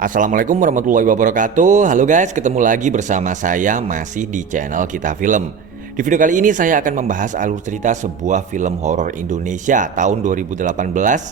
Assalamualaikum warahmatullahi wabarakatuh. Halo guys, ketemu lagi bersama saya masih di channel Kita Film. Di video kali ini saya akan membahas alur cerita sebuah film horor Indonesia tahun 2018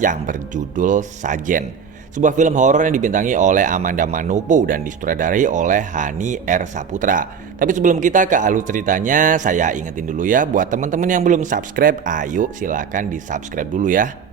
yang berjudul Sajen. Sebuah film horor yang dibintangi oleh Amanda Manopo dan disutradarai oleh Hani R. Saputra. Tapi sebelum kita ke alur ceritanya, saya ingetin dulu ya buat teman-teman yang belum subscribe, ayo silakan di subscribe dulu ya.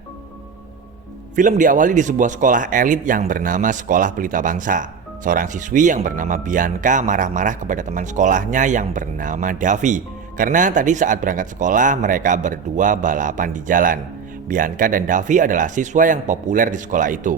Film diawali di sebuah sekolah elit yang bernama Sekolah Pelita Bangsa. Seorang siswi yang bernama Bianca marah-marah kepada teman sekolahnya yang bernama Davi. Karena tadi saat berangkat sekolah mereka berdua balapan di jalan. Bianca dan Davi adalah siswa yang populer di sekolah itu.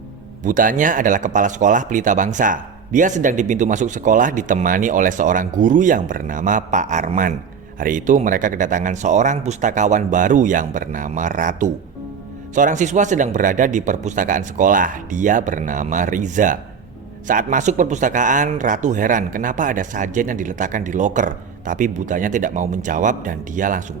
Butanya adalah kepala sekolah Pelita Bangsa. Dia sedang di pintu masuk sekolah ditemani oleh seorang guru yang bernama Pak Arman. Hari itu mereka kedatangan seorang pustakawan baru yang bernama Ratu. Seorang siswa sedang berada di perpustakaan sekolah, dia bernama Riza. Saat masuk perpustakaan, Ratu heran kenapa ada sajen yang diletakkan di loker, tapi butanya tidak mau menjawab dan dia langsung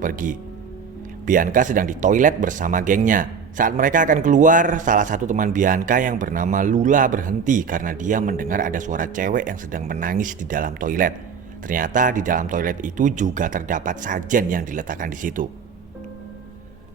pergi. Bianca sedang di toilet bersama gengnya. Saat mereka akan keluar, salah satu teman Bianca yang bernama Lula berhenti karena dia mendengar ada suara cewek yang sedang menangis di dalam toilet. Ternyata di dalam toilet itu juga terdapat sajen yang diletakkan di situ.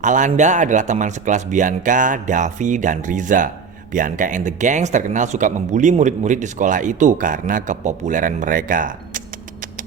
Alanda adalah teman sekelas Bianca, Davi, dan Riza. Bianca and the Gangs terkenal suka membuli murid-murid di sekolah itu karena kepopuleran mereka.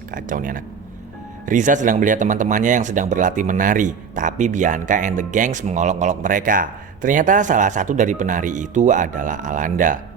Kacau nih anak. Riza sedang melihat teman-temannya yang sedang berlatih menari, tapi Bianca and the Gangs mengolok-olok mereka. Ternyata salah satu dari penari itu adalah Alanda.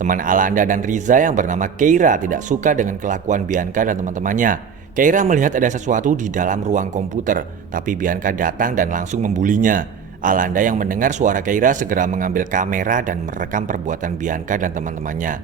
Teman Alanda dan Riza yang bernama Keira tidak suka dengan kelakuan Bianca dan teman-temannya. Keira melihat ada sesuatu di dalam ruang komputer, tapi Bianca datang dan langsung membulinya. Alanda yang mendengar suara Keira segera mengambil kamera dan merekam perbuatan Bianca dan teman-temannya.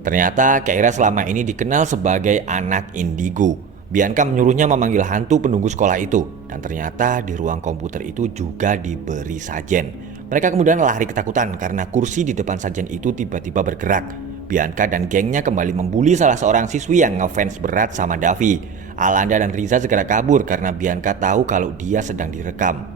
Ternyata Keira selama ini dikenal sebagai anak indigo. Bianca menyuruhnya memanggil hantu penunggu sekolah itu, dan ternyata di ruang komputer itu juga diberi sajen. Mereka kemudian lari ketakutan karena kursi di depan sajen itu tiba-tiba bergerak. Bianca dan gengnya kembali membuli salah seorang siswi yang ngefans berat sama Davi. Alanda dan Riza segera kabur karena Bianca tahu kalau dia sedang direkam.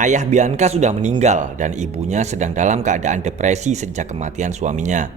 Ayah Bianca sudah meninggal dan ibunya sedang dalam keadaan depresi sejak kematian suaminya.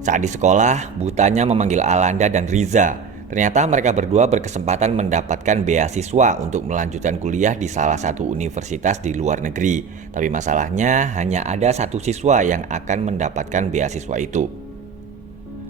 Saat di sekolah, butanya memanggil Alanda dan Riza. Ternyata mereka berdua berkesempatan mendapatkan beasiswa untuk melanjutkan kuliah di salah satu universitas di luar negeri. Tapi masalahnya hanya ada satu siswa yang akan mendapatkan beasiswa itu.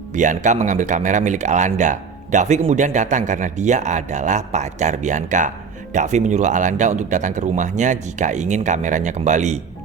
Bianca mengambil kamera milik Alanda. Davi kemudian datang karena dia adalah pacar Bianca. Davi menyuruh Alanda untuk datang ke rumahnya jika ingin kameranya kembali.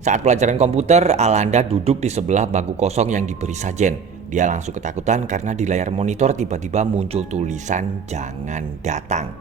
Saat pelajaran komputer, Alanda duduk di sebelah bangku kosong yang diberi sajen. Dia langsung ketakutan karena di layar monitor tiba-tiba muncul tulisan "Jangan datang".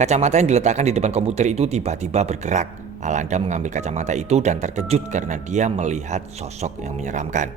Kacamata yang diletakkan di depan komputer itu tiba-tiba bergerak. Alanda mengambil kacamata itu dan terkejut karena dia melihat sosok yang menyeramkan.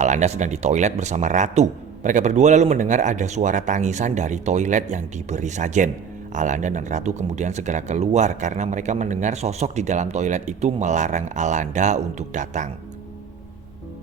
Alanda sedang di toilet bersama Ratu. Mereka berdua lalu mendengar ada suara tangisan dari toilet yang diberi sajen. Alanda dan Ratu kemudian segera keluar karena mereka mendengar sosok di dalam toilet itu melarang Alanda untuk datang.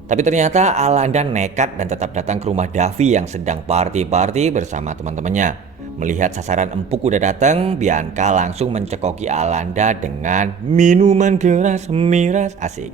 Tapi ternyata Alanda nekat dan tetap datang ke rumah Davi yang sedang party-party bersama teman-temannya. Melihat sasaran empuk udah datang, Bianca langsung mencekoki Alanda dengan minuman keras miras. Asik.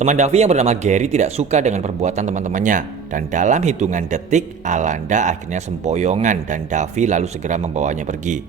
Teman Davi yang bernama Gary tidak suka dengan perbuatan teman-temannya. Dan dalam hitungan detik, Alanda akhirnya sempoyongan dan Davi lalu segera membawanya pergi.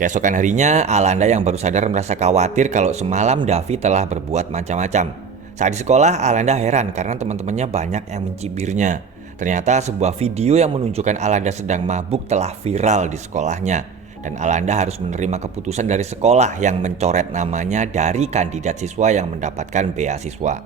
Keesokan harinya, Alanda yang baru sadar merasa khawatir kalau semalam Davi telah berbuat macam-macam. Saat di sekolah, Alanda heran karena teman-temannya banyak yang mencibirnya. Ternyata sebuah video yang menunjukkan Alanda sedang mabuk telah viral di sekolahnya. Dan Alanda harus menerima keputusan dari sekolah yang mencoret namanya dari kandidat siswa yang mendapatkan beasiswa.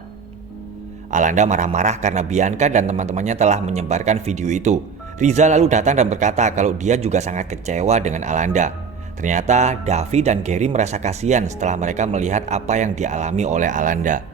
Alanda marah-marah karena Bianca dan teman-temannya telah menyebarkan video itu. Riza lalu datang dan berkata kalau dia juga sangat kecewa dengan Alanda. Ternyata Davi dan Gary merasa kasihan setelah mereka melihat apa yang dialami oleh Alanda.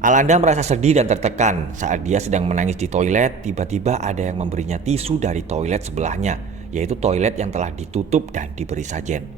Alanda merasa sedih dan tertekan saat dia sedang menangis di toilet. Tiba-tiba ada yang memberinya tisu dari toilet sebelahnya, yaitu toilet yang telah ditutup dan diberi sajen.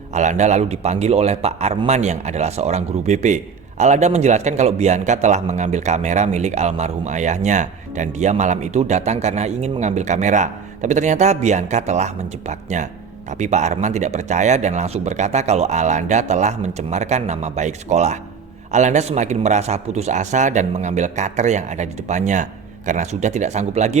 Alanda lalu dipanggil oleh Pak Arman yang adalah seorang guru BP. Alanda menjelaskan kalau Bianca telah mengambil kamera milik almarhum ayahnya dan dia malam itu datang karena ingin mengambil kamera. Tapi ternyata Bianca telah menjebaknya. Tapi Pak Arman tidak percaya dan langsung berkata kalau Alanda telah mencemarkan nama baik sekolah. Alanda semakin merasa putus asa dan mengambil cutter yang ada di depannya. Karena sudah tidak sanggup lagi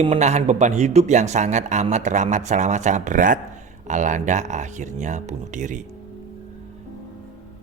menahan beban hidup yang sangat sangat berat, Alanda akhirnya bunuh diri.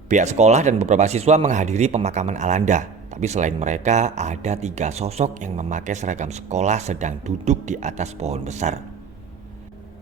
Pihak sekolah dan beberapa siswa menghadiri pemakaman Alanda. Tapi selain mereka, ada 3 sosok yang memakai seragam sekolah sedang duduk di atas pohon besar.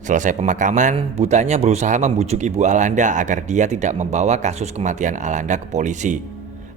Selesai pemakaman, Butanya berusaha membujuk ibu Alanda agar dia tidak membawa kasus kematian Alanda ke polisi.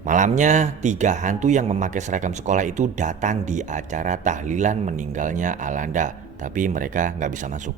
Malamnya, 3 hantu yang memakai seragam sekolah itu datang di acara tahlilan meninggalnya Alanda, tapi mereka nggak bisa masuk.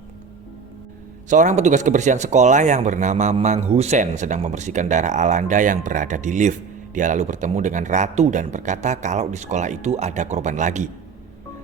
Seorang petugas kebersihan sekolah yang bernama Mang Husen sedang membersihkan darah Alanda yang berada di lift. Dia lalu bertemu dengan Ratu dan berkata kalau di sekolah itu ada korban lagi.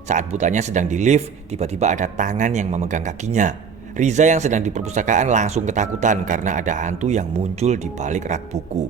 Saat Butanya sedang di lift, tiba-tiba ada tangan yang memegang kakinya. Riza yang sedang di perpustakaan langsung ketakutan karena ada hantu yang muncul di balik rak buku.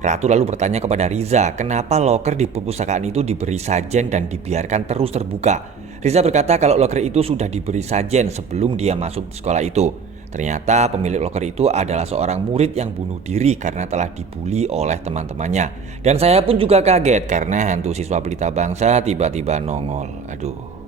Ratu lalu bertanya kepada Riza, kenapa loker di perpustakaan itu diberi sajen dan dibiarkan terus terbuka. Riza berkata kalau loker itu sudah diberi sajen sebelum dia masuk di sekolah itu. Ternyata pemilik loker itu adalah seorang murid yang bunuh diri karena telah dibully oleh teman-temannya. Dan saya pun juga kaget karena hantu siswa Pelita Bangsa tiba-tiba nongol. Aduh.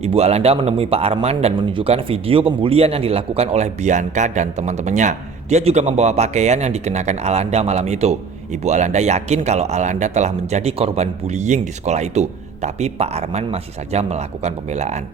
Ibu Alanda menemui Pak Arman dan menunjukkan video pembulian yang dilakukan oleh Bianca dan teman-temannya. Dia juga membawa pakaian yang dikenakan Alanda malam itu. Ibu Alanda yakin kalau Alanda telah menjadi korban bullying di sekolah itu. Tapi Pak Arman masih saja melakukan pembelaan.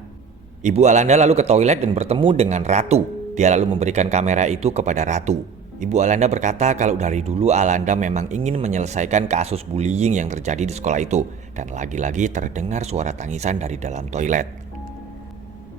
Ibu Alanda lalu ke toilet dan bertemu dengan Ratu. Dia lalu memberikan kamera itu kepada Ratu. Ibu Alanda berkata kalau dari dulu Alanda memang ingin menyelesaikan kasus bullying yang terjadi di sekolah itu. Dan lagi-lagi terdengar suara tangisan dari dalam toilet.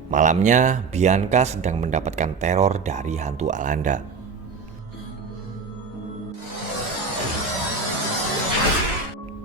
Malamnya, Bianca sedang mendapatkan teror dari hantu Alanda.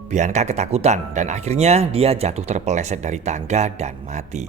Bianca ketakutan dan akhirnya dia jatuh terpeleset dari tangga dan mati.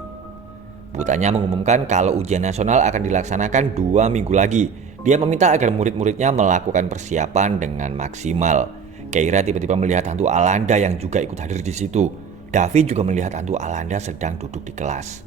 Butanya mengumumkan kalau ujian nasional akan dilaksanakan 2 minggu lagi. Dia meminta agar murid-muridnya melakukan persiapan dengan maksimal. Keira tiba-tiba melihat hantu Alanda yang juga ikut hadir di situ. Davi juga melihat hantu Alanda sedang duduk di kelas.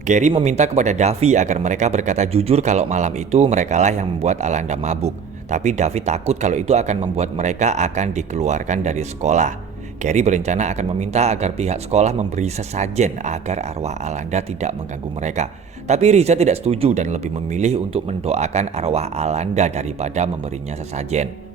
Gary meminta kepada Davi agar mereka berkata jujur kalau malam itu merekalah yang membuat Alanda mabuk. Tapi Davi takut kalau itu akan membuat mereka akan dikeluarkan dari sekolah. Gary berencana akan meminta agar pihak sekolah memberi sesajen agar arwah Alanda tidak mengganggu mereka. Tapi Riza tidak setuju dan lebih memilih untuk mendoakan arwah Alanda daripada memberinya sesajen.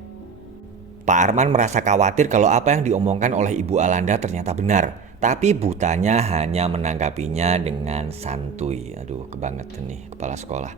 Pak Arman merasa khawatir kalau apa yang diomongkan oleh Ibu Alanda ternyata benar. Tapi Butanya hanya menanggapinya dengan santuy. Aduh, kebangetan nih kepala sekolah.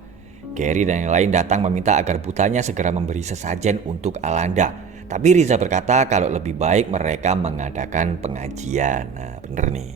Gary dan yang lain datang meminta agar Butanya segera memberi sesajen untuk Alanda. Tapi Riza berkata kalau lebih baik mereka mengadakan pengajian. Nah, bener nih.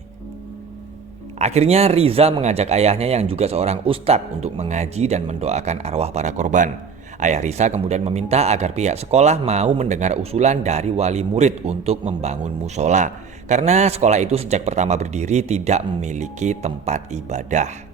Akhirnya Riza mengajak ayahnya yang juga seorang ustadz untuk mengaji dan mendoakan arwah para korban. Ayah Riza kemudian meminta agar pihak sekolah mau mendengar usulan dari wali murid untuk membangun musola. Karena sekolah itu sejak pertama berdiri tidak memiliki tempat ibadah.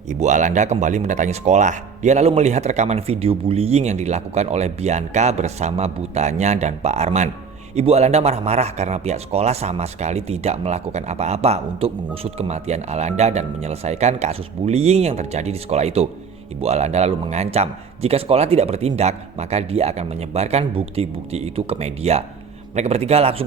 Ibu Alanda kembali mendatangi sekolah. Dia lalu melihat rekaman video bullying yang dilakukan oleh Bianca bersama Butanya dan Pak Arman. Ibu Alanda marah-marah karena pihak sekolah sama sekali tidak melakukan apa-apa untuk mengusut kematian Alanda dan menyelesaikan kasus bullying yang terjadi di sekolah itu. Ibu Alanda lalu mengancam jika sekolah tidak bertindak maka dia akan menyebarkan bukti-bukti itu ke media. Mereka bertiga langsung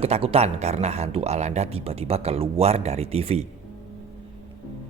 ketakutan karena hantu Alanda tiba-tiba keluar dari TV.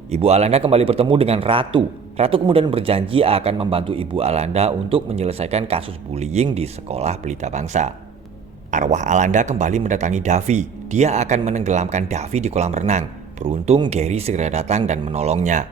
Ibu Alanda kembali bertemu dengan Ratu. Ratu kemudian berjanji akan membantu Ibu Alanda untuk menyelesaikan kasus bullying di sekolah Pelita Bangsa. Arwah Alanda kembali mendatangi Davi. Dia akan menenggelamkan Davi di kolam renang. Beruntung Gary segera datang dan menolongnya.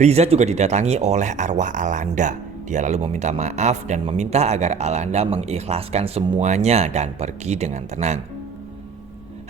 Riza juga didatangi oleh arwah Alanda. Dia lalu meminta maaf dan meminta agar Alanda mengikhlaskan semuanya dan pergi dengan tenang.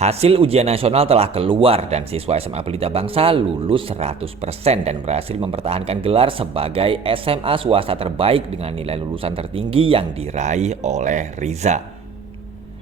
Hasil ujian nasional telah keluar dan siswa SMA Pelita Bangsa lulus 100% dan berhasil mempertahankan gelar sebagai SMA swasta terbaik dengan nilai lulusan tertinggi yang diraih oleh Riza.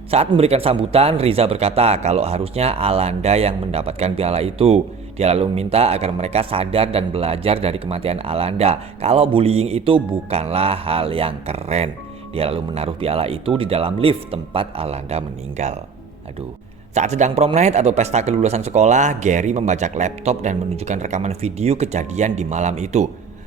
Saat memberikan sambutan, Riza berkata kalau harusnya Alanda yang mendapatkan piala itu. Dia lalu meminta agar mereka sadar dan belajar dari kematian Alanda kalau bullying itu bukanlah hal yang keren. Dia lalu menaruh piala itu di dalam lift tempat Alanda meninggal. Aduh. Saat sedang prom night atau pesta kelulusan sekolah, Gary membajak laptop dan menunjukkan rekaman video kejadian di malam itu.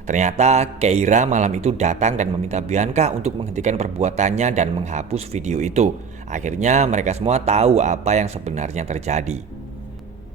Ternyata Keira malam itu datang dan meminta Bianca untuk menghentikan perbuatannya dan menghapus video itu. Akhirnya mereka semua tahu apa yang sebenarnya terjadi.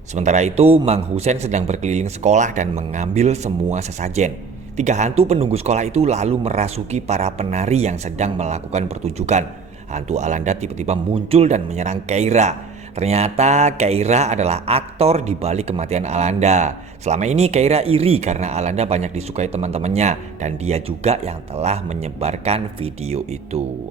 Sementara itu, Mang Hussein sedang berkeliling sekolah dan mengambil semua sesajen. 3 hantu penunggu sekolah itu lalu merasuki para penari yang sedang melakukan pertunjukan. Hantu Alanda tiba-tiba muncul dan menyerang Keira. Ternyata Keira adalah aktor di balik kematian Alanda. Selama ini Keira iri karena Alanda banyak disukai teman-temannya dan dia juga yang telah menyebarkan video itu.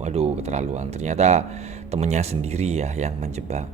Aduh, keterlaluan. Ternyata temennya sendiri ya yang menjebak.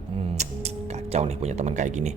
Kacau nih punya teman kayak gini.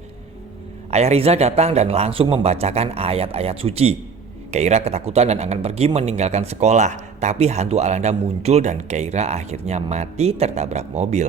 Ayah Riza datang dan langsung membacakan ayat-ayat suci. Keira ketakutan dan akan pergi meninggalkan sekolah, tapi hantu Alanda muncul dan Keira akhirnya mati tertabrak mobil.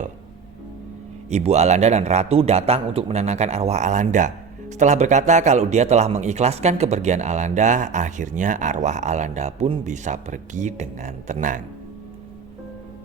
Ibu Alanda dan Ratu datang untuk menenangkan arwah Alanda. Setelah berkata kalau dia telah mengikhlaskan kepergian Alanda, akhirnya arwah Alanda pun bisa pergi dengan tenang.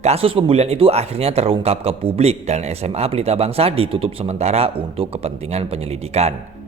Kasus pembulian itu akhirnya terungkap ke publik dan SMA Pelita Bangsa ditutup sementara untuk kepentingan penyelidikan.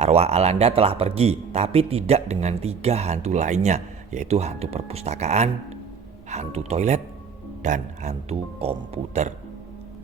Arwah Alanda telah pergi, tapi tidak dengan 3 hantu lainnya, yaitu hantu perpustakaan, hantu toilet, dan hantu komputer.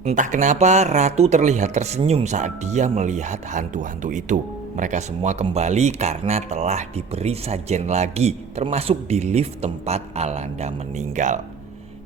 Entah kenapa Ratu terlihat tersenyum saat dia melihat hantu-hantu itu. Mereka semua kembali karena telah diberi sajen lagi, termasuk di lift tempat Alanda meninggal.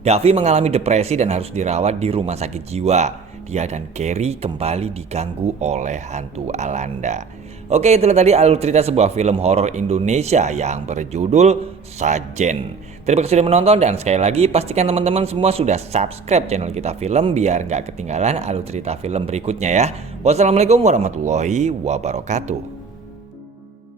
Davi mengalami depresi dan harus dirawat di rumah sakit jiwa. Dia dan Carrie kembali diganggu oleh hantu Alanda. Oke, itulah tadi alur cerita sebuah film horor Indonesia yang berjudul Sajen. Terima kasih sudah menonton dan sekali lagi pastikan teman-teman semua sudah subscribe channel Kita Film biar gak ketinggalan alur cerita film berikutnya ya. Wassalamualaikum warahmatullahi wabarakatuh.